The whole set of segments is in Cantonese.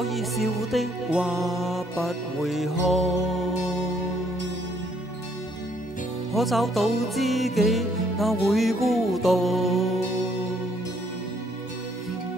可以笑的話不會哭，可找到知己那會孤獨。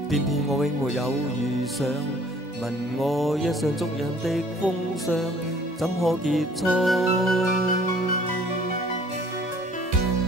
偏偏我永沒有遇上，問我一廂足印的風霜怎可結束？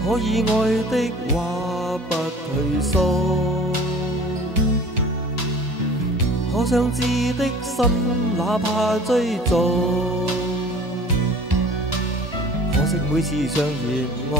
可以愛的話不退縮，可想知的心哪怕追逐。可惜每次相熱愛，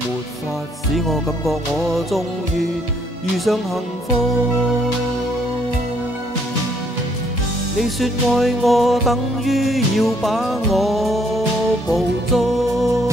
沒法使我感覺我終於遇上幸福。你說愛我等於要把我捕捉，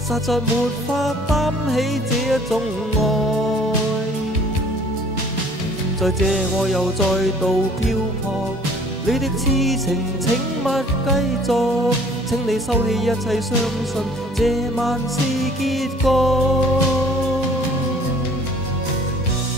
實在沒法擔起這種愛。在這我又再度漂泊，你的痴情請勿繼續，請你收起一切，相信這晚是結局。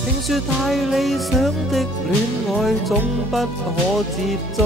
聽說太理想的戀愛總不可接觸，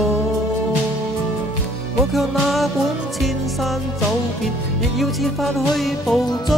我卻哪管千山走遍，亦要設法去捕捉。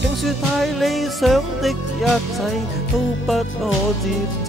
聽說太理想的一切都不可接觸，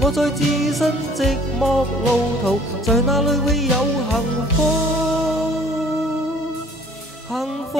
我在自身寂寞路途，在哪裏會有幸福？幸福。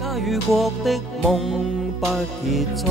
家與國的夢不結束，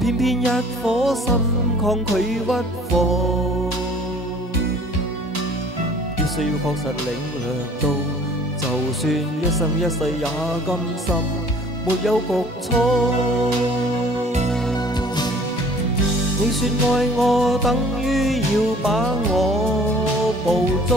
偏偏一顆心抗拒屈服，必須要確實領略到，就算一生一世也甘心沒有局促。你說愛我等於要把我捕捉，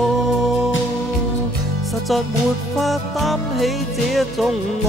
實在沒法擔起這種愛。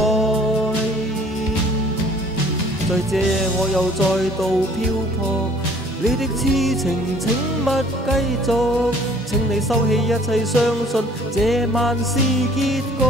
在這我又再度漂泊，你的痴情請勿繼續，請你收起一切，相信這晚是結局。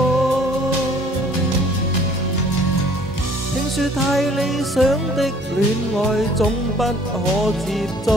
聽說太理想的戀愛總不可接觸，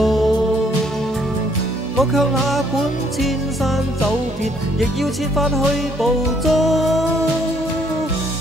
我卻哪管千山走遍，亦要設法去捕捉。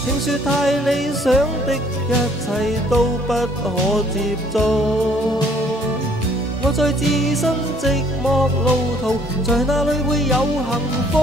聽說太理想的一切都不可接觸，我在自身寂寞路途，在哪裏會有幸福？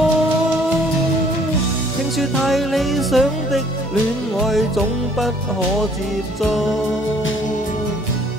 聽說太理想的戀愛總不可接觸，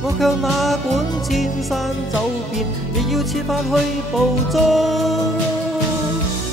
我卻哪管千山走遍，亦要設法去捕捉。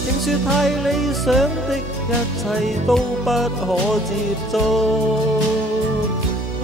聽說太理想的一切都不可接觸，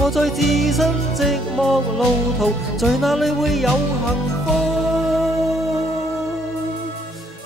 我在自身寂寞路途，在哪裏會有幸福？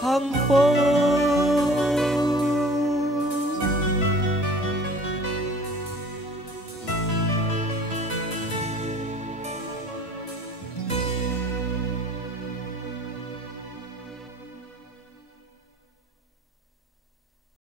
幸福。